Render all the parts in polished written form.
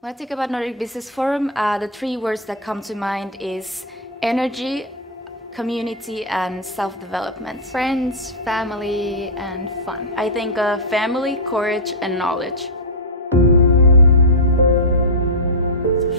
When I think about Nordic Business Forum, the three words that come to mind is energy, community and self-development. Friends, family and fun. I think family, courage and knowledge.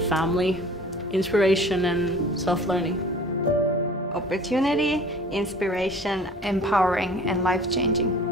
Family, inspiration and self-learning. Opportunity, inspiration, empowering and life-changing.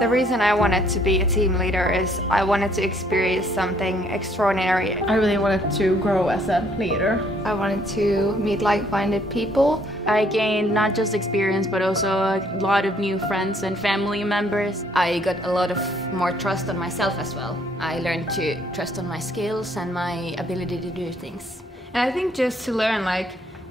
The reason I wanted to be a team leader is I wanted to experience something extraordinary. I really wanted to grow as a leader. I wanted to meet like-minded people. I gained not just experience but also a lot of new friends and family members. I got a lot of more trust on myself as well. I learned to trust on my skills and my ability to do things. And I think just to learn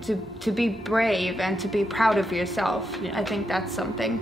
to be brave and to be proud of yourself, I think that's something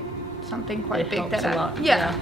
quite big. Helps a lot. Yeah.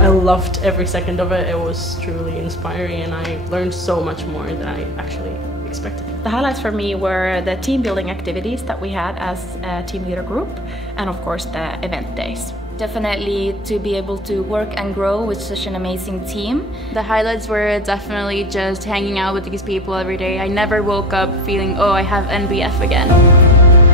I loved every second of it. It was truly inspiring and I learned so much more than I actually expected. The highlights for me were the team building activities that we had as a team leader group and of course the event days. Definitely to be able to work and grow with such an amazing team. The highlights were definitely just hanging out with these people every day. I never woke up feeling, oh, I have NBF again.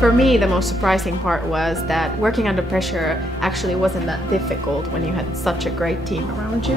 For me, the most surprising part was that working under pressure actually wasn't that difficult when you had such a great team around you.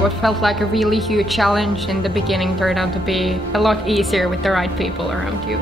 What felt like a really huge challenge in the beginning turned out to be a lot easier with the right people around you.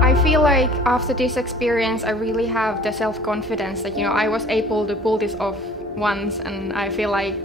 I feel like after this experience I really have the self-confidence that I was able to pull this off once, and I feel like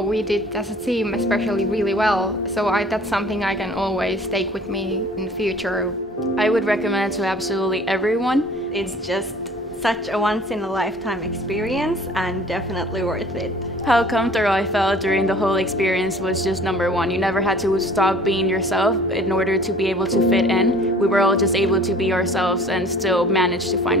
we did as a team especially really well, so that's something I can always take with me in the future. I would recommend it to absolutely everyone. It's just such a once-in-a-lifetime experience and definitely worth it. How comfortable I felt during the whole experience was just number one. You never had to stop being yourself in order to be able to fit in. We were all just able to be ourselves and still manage to find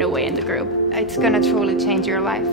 a way in the group. It's gonna truly change your life.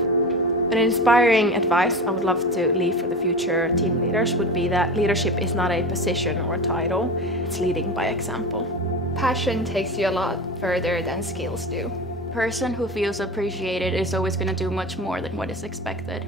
An inspiring advice I would love to leave for the future team leaders would be that leadership is not a position or a title, it's leading by example. Passion takes you a lot further than skills do. A person who feels appreciated is always going to do much more than what is expected.